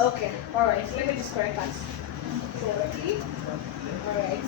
Okay, alright, let me just correct that. 40. Alright.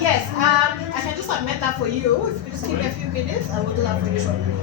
Yes, I can just submit that for you. If you just give me a few minutes, I will do that for you shortly.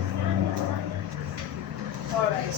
Alright.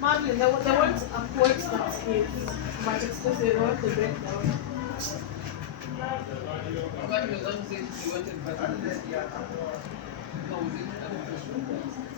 Marvin, there weren't a quote that is much exclusive. They want to break down.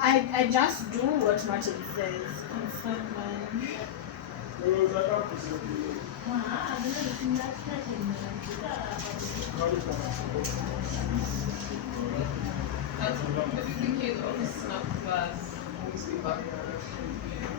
I just do what Martin says.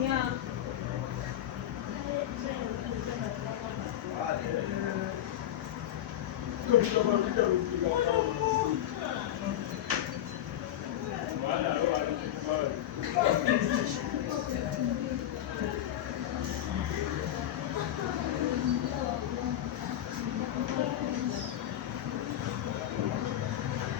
Yeah.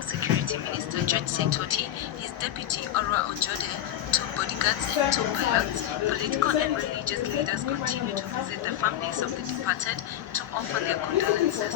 Security Minister Judge Saitoti, his deputy Ora Ojode, two bodyguards and two pilots, political and religious leaders continue to visit the families of the departed to offer their condolences.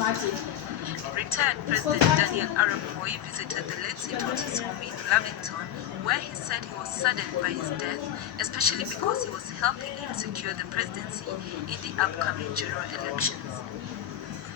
Retired President Daniel Arap Moi visited the late Saitoti's home in Lavington, where he said he was saddened by his death, especially because he was helping him secure the presidency in the upcoming general elections.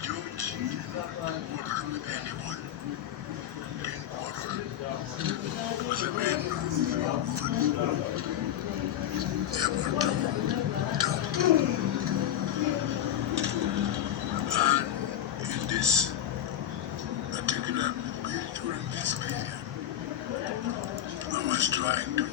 George did not quarrel with anyone. Didn't quarrel. He was a man of funny. Never talked. And in this particular period, during this period, I was trying to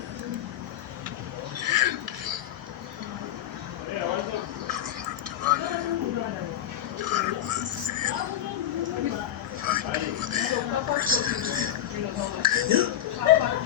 help him from Rift Valley.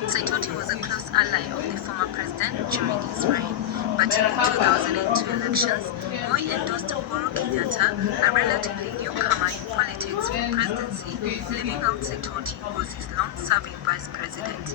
Saitoti was a close ally of the former president during his reign, but in the 2002 elections, Moi endorsed Uhuru Kenyatta, a relatively newcomer in politics for presidency, leaving out Saitoti, who was his long-serving vice president.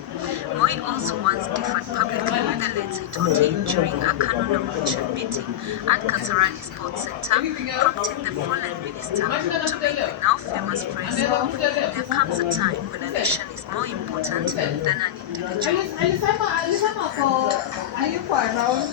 Moi also once differed publicly with the late Saitoti during a Kanu nomination meeting at Kasarani Sports Center, prompting the fallen minister to make the now famous phrase of, "There comes a time when a nation is more important than an individual." Hayuko around.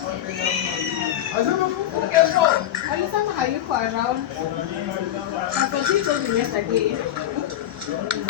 Alisema hayuko around. That's what he told me yesterday.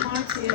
Martin.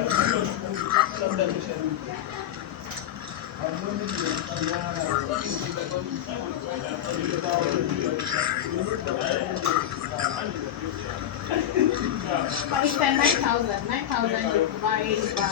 But it's 9,000. 9,000 divided by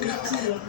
15.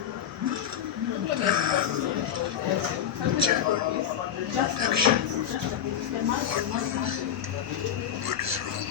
What is wrong?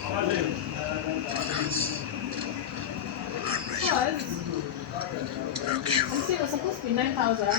Because it was supposed to be 9,000.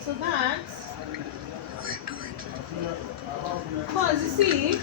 So that's. Because you see.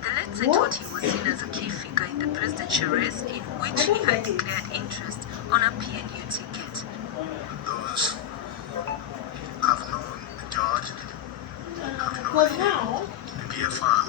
The late Saitoti was seen as a key figure in the presidential race in which he had declared interest on a PNU ticket. Those who have known George have known Now, to be a fan,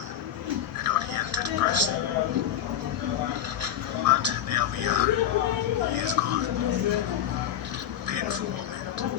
an oriented person. But there we are. He is gone. Painful moment in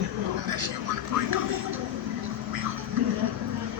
the human point of view. We hope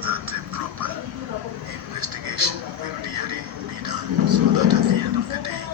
that a proper investigation will really be done so that at the end of the day,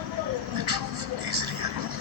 the truth is realized.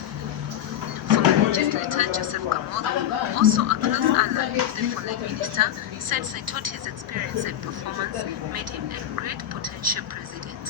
Former legislator Joseph Kamodo, also a close ally of the fallen minister, said Saitoti's experience and performance performance made him a great potential president.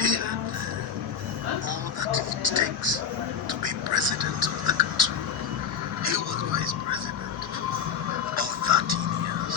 He had all that it takes to be president of the country. He was vice president for 13 years.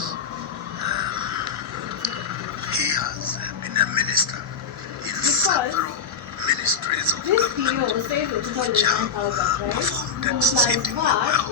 He has been a minister in several ministries of government which have performed exceedingly well.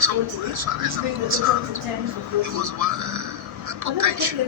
So, as far as I'm concerned, he was a potential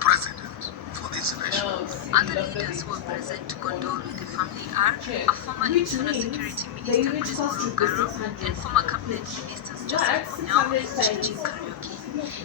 president for this nation. Other leaders who were present to condole with the family are a former National Security Minister Chris Morogaro and former Cabinet Ministers Joseph Onyao and Gigi Kariuki.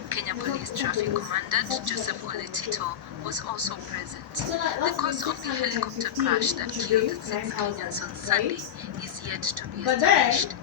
Kenya Police Traffic Commandant Joseph Oletito was also present. The cause of the helicopter crash that killed 6 Kenyans on Sunday is yet to be established.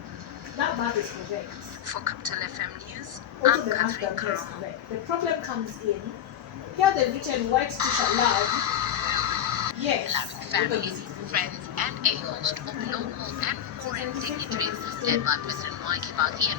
For Capital FM News, I'm Catherine Karomo. The problem comes in. Here they've written white t-shirt love. Yes. Loving families, friends, and a host of local and foreign dignitaries led by President Moi and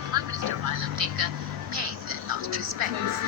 Prime Minister Raila Odinga paid their last respects.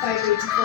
584.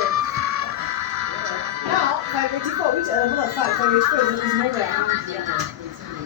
Now, 584, which number of 584 is nowhere around here.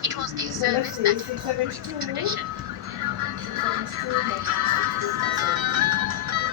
It was a service that incorporated tradition.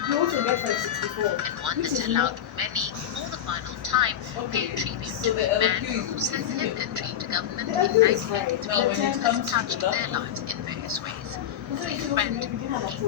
You also get 564. And one that allowed many, for the final time, pay tribute to a man whose sensitive entry into government in 1993 has touched their lives in various ways. As a friend, a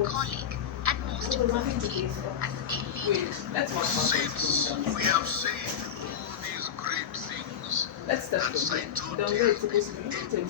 colleague, and most importantly, as a leader. Since we have seen all these great things that Saitoti did,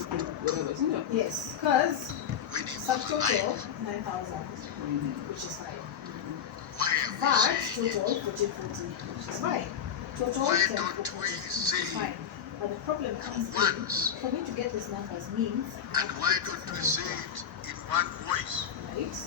Yes, because when he was subtotal alive, 9,000, which is fine. why have VAT we total 1440, which is fine. Total Why 1040, don't we which is say fine. But the problem comes in, once? for me to get these numbers means, And why don't we say it in one voice? right?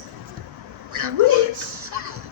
We are going Which, to follow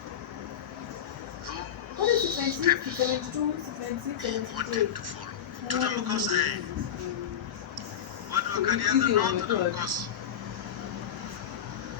what is those 696, steps 672, 696, he 768? wanted to follow. Tunamkosa yeye. Watu wakalianza nao tunamkosa.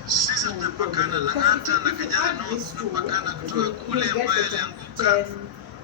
Sisi tunapakana Lang'ata na Kajiado North, tunapakana kutoka kule ambaye alianguka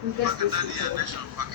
mpaka ndani ya National Park.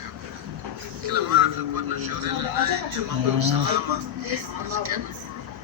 Kila mara tunakuwa tunashauriana naye juu ya mambo ya usalama. This amount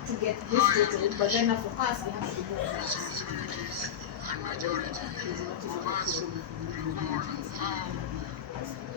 to get this total, but then for us, we have to do more. Responsibilities and majority of us recall how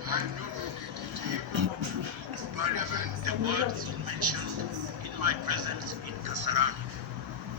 I nominated him to Parliament. The words he mentioned in my presence in Kasarani.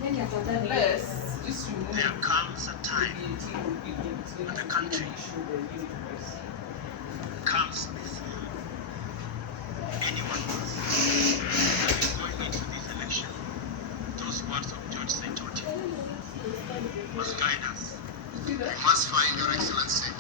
Then you have to tell me, There comes a time when the country comes before anyone else. Going into this election, those words of George Saitoti must guide us. We must find, Your Excellency,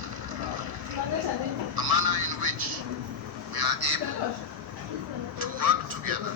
a manner in which we are able to work together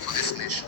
for this nation.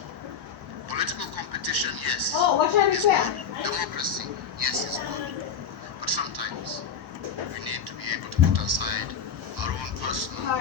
Political competition, yes, oh, what shall we is say? good. Democracy, yes, is good. But sometimes we need to be able to put aside our own personal,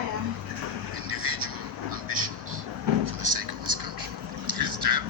individual ambitions for the sake of this country. His death,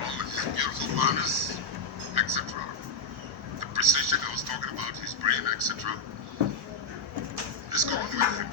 all his beautiful manners, etc. The precision I was talking about, his brain, etc. is gone with him.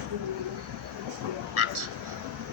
But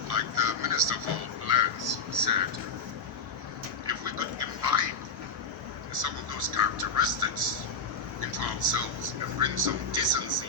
like the Minister for Lands said, if we could imbibe some of those characteristics into ourselves and bring some decency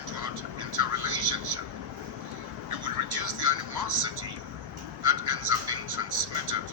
into our interrelationship, it would reduce the animosity that ends up being transmitted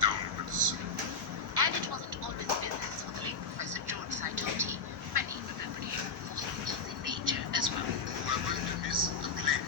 downwards. And it wasn't always business for the late Professor George Saitoti. Many remembered him for his easy nature as well. We are going to miss the plane.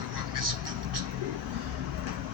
We were misbooked.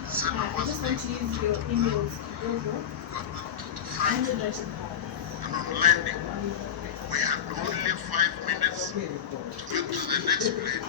Some I of us just want to use your emails to go were booked to and Friday. the Russian card. And on landing, we had only 5 minutes to get to the next plane,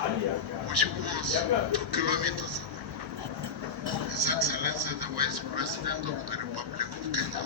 which was 2 kilometers away. His Excellency, the Vice President of the Republic of Kenya,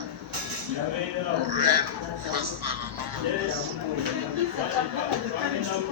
ran faster than all of us.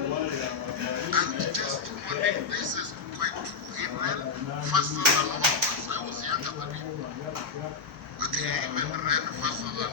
And testimony, this is quite true. He ran faster than all of us. I was younger than him. But he even ran faster than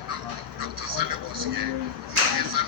Dr. Zele was here. He's a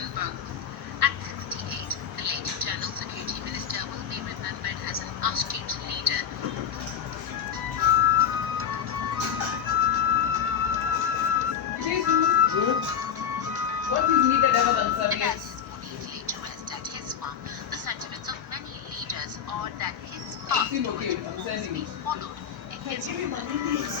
be followed in his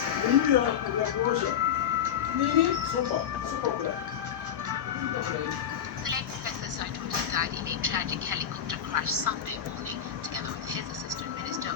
Professor Saitoti died in a tragic helicopter crash Sunday morning, together with his assistant minister,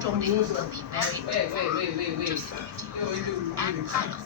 Dodi, will be buried tomorrow. And Amos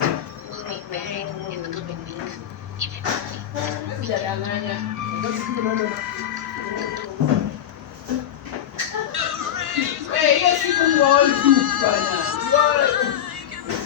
will be buried in the coming week.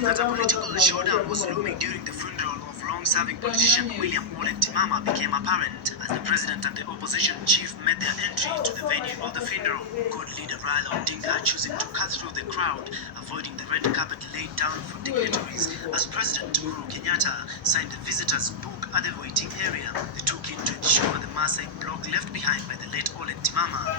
That a political showdown was looming during the funeral of long-serving politician William Timama became apparent as the president and the opposition chief made their entry to the venue of the funeral. Good leader Raila Odinga choosing to cut through the crowd, avoiding the red carpet laid down for dignitaries. As President Uhuru Kenyatta signed the visitors' book at the waiting area, they took it to ensure the Maasai bloc left behind by the late Timama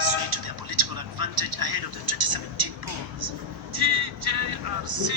swayed to their political advantage ahead of the 2017 polls. TJRC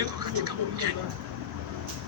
iko katika bunge,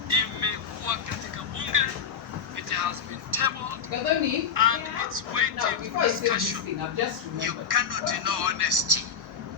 imekuwa katika bunge, it has been tabled and it's waiting for discussion. You cannot know honesty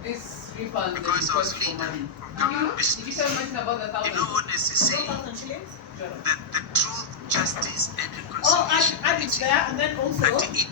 because I was leader from government business. You know honesty saying that the truth, justice and reconciliation and then also you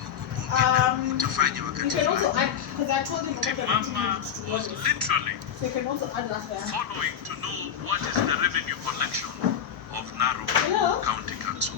can also add, because I told him Timama was literally so you can also add that there. following to know what is the revenue collection of Narok County Council.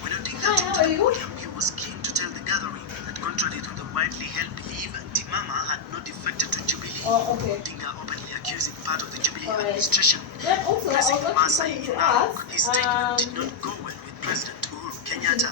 When Odinga talked to William, he was keen to tell the gathering that contrary to the widely held belief, Timama had not defected to Jubilee. Odinga openly accusing part of the Jubilee administration. Pressing the Maasai in Narok, his statement did not go well with President Uhuru Kenyatta.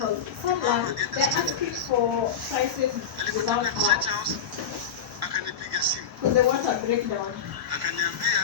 They're asking for prices without price. Akanipiga simu. Because they want a breakdown. Akaniambia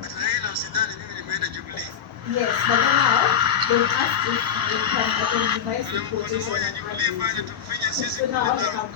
Raila usidhani mimi nimeenda Jubilee. Yes, but then now they asked if they can devise the quotation. Jubilee bado tufinya sisi So now they kama have.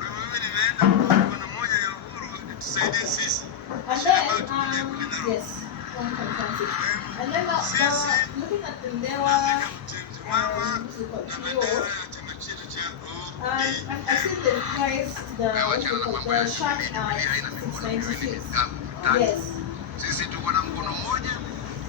mimi nimeenda kuna moja ya Uhuru tusaidie sisi. And then, yes, one confirms it. And then looking at the lower, I see the price, the shirt at 696. Yes. Sisi tuko na mkono mmoja,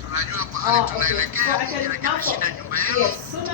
tunajua pahali tunaelekea, kile kinashinda nyumba yenu.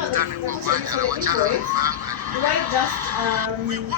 Tutani kwa uwanja na wachana na kupanga. Do I just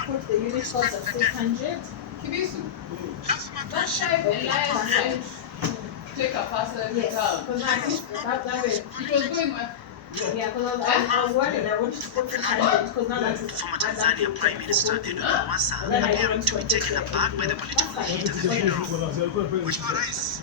put the unit cost at 600? That time Elias said take a parcel Yes, down. because that way. It was going well. Yeah, because I was worried I wanted to put 600 because now that Former Tanzania Prime Minister Edward Lowassa appearing to be taken aback by the political heat at the funeral. Mheshimiwa Rais,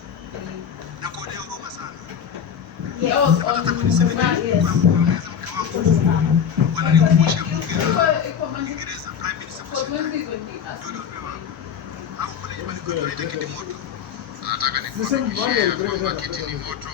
nakuonea huruma sana. yes. That was on Yes. Wananikumbusha bunge la Iko man. Uingereza, Prime Minister Because Wednesday is when they asked. au kule nyumbani kwetu wanaita kiti moto. Nataka nikuhakikishie ya kwamba kiti ni moto,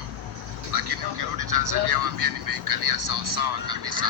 lakini ukirudi Tanzania waambie nimeikalia sawa sawa kabisa.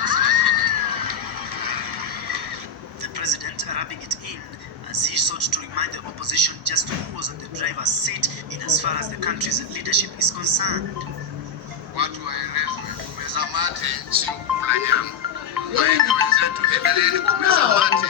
The president rubbing it in as he sought to remind the opposition just who was on the driver's seat in as far as the country's leadership is concerned. Watu waelezwe kumeza mate sio kula nyama. Wengi wenzetu endeleeni kumeza mate,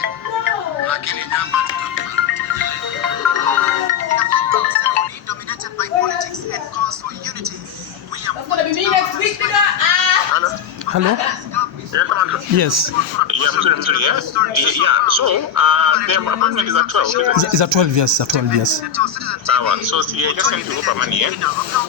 lakini nyama tutakula. Dominated by politics and calls for unity. William That's gonna be me next week, nigga. Hello? Yes. Yeah, Mzuri, yes. Yeah, so the appointment is at 12. It's at 12 years. At 12 years. Sawa. So yeah, just send you over money, yeah?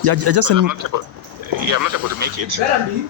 Yeah, I just sent I'm me. not able to make it.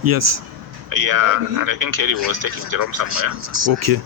Yes. Yeah, and I think Kerry was taking Jerome somewhere. Okay.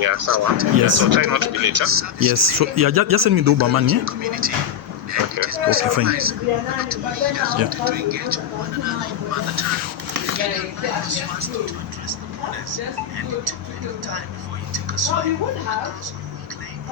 Yeah, sawa. Yes. So try not to be late, huh? Yes. So yeah, just send me the Uber money. Okay. Okay, fine. Yeah. to engage one another in mother tongue. This was to address the borders, and it took little time before he took a Well, we swing would at have. those who claimed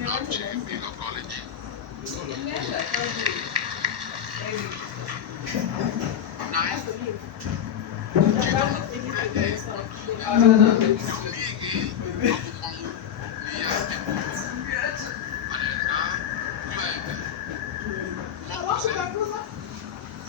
Not Chivipigo College.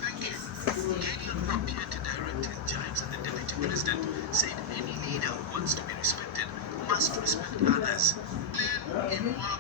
Daniel appeared to direct his jibes at the deputy president, said any leader who wants to be respected must respect others. While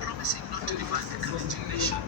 promising not to divide the Kalenjin nation,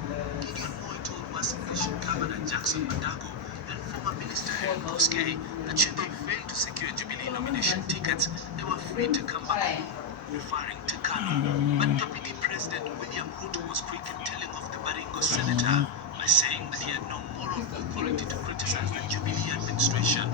Gideon Moi told Western Nation Governor Jackson Madago and former Minister Henry Koskei that should they fail to secure Jubilee nomination tickets, they were free to come back home, referring to Kano. But Deputy President William Ruto was quick in telling off the Baringo senator by saying that he had no moral authority to criticize the Jubilee administration.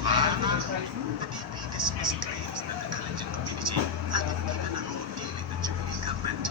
The DP dismissed claims that the Kalenjin community has been given a raw deal in the Jubilee government.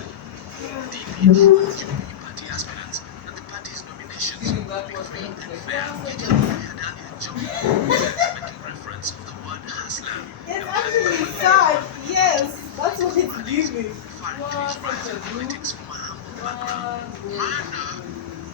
DP assured Jubilee party aspirants that the party's nominations will be free and fair. Gideon Moi had earlier joined making reference of the word hustler. It's actually sad. Yes, that's what it's giving. Referring to his rise in politics from a humble background. Mana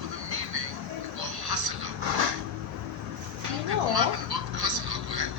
for the meaning of hustler. I The know. command of hustler go ahead.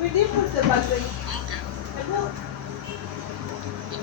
We didn't put the button. Okay. I know.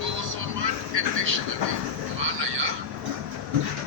Also man in dictionary. Mana ya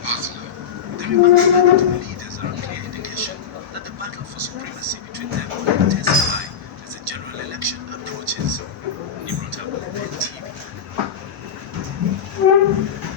hustler. The remarks of the leaders are a clear indication that the battle for supremacy between them will intensify as the general election approaches. He brought up TV.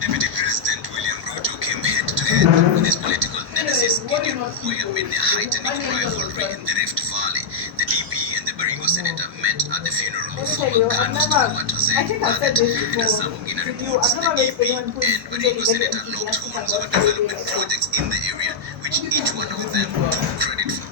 Deputy President William Ruto came head-to-head with his political nemesis Gideon Moi amid their heightening rivalry in the Rift Valley. The DP and the Baringo senator met at the funeral of former Kanu Watoze target. And as Samugina reports, the DP and Baringo senator locked horns over development projects in the area, which each one of them took credit for.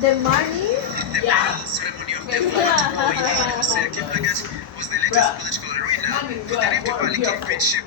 The money? The burial ceremony of the former Moi was the latest political arena for the Rift Valley championship.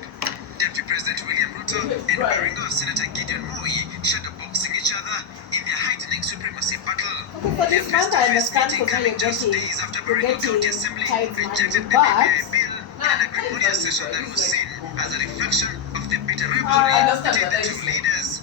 Deputy President William Ruto and Baringo Senator Gideon Moi shadowboxing each other in their heightening supremacy battle. Okay, for this month I understand Meeting because now coming you're just getting, days after you're Baringo County getting Assembly tight rejected money, the BGV but bill in an acrimonious session that was seen as a reflection of the bitter I rivalry understand between that the two leaders.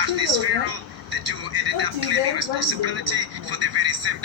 At this funeral, the duo ended up claiming responsibility for the very same